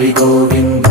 హరి గోవింద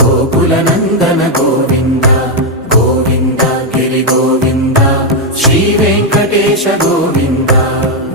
గోకుల నందన గోవింద గోవింద గిరి గోవింద శ్రీ వెంకటేశ గోవింద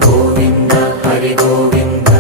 గోవింద హరి గోవింద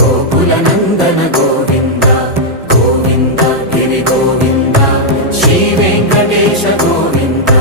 గోకుల నందన గోవింద గోవింద గిరి గోవింద శ్రీ వెంకటేశ గోవింద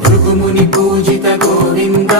భృగుముని పూజిత గోవింద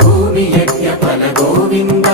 భూమి యజ్ఞ ఫల గోవింద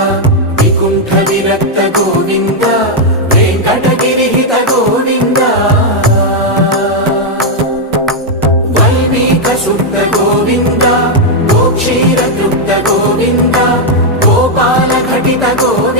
వికుంఠ విరక్త గోవింద వెంకటగిరిహిత గోవింద వల్మీక శుద్ధ గోవింద గోక్షీర తృప్త గోవింద గోపాల ఘటిత గోవింద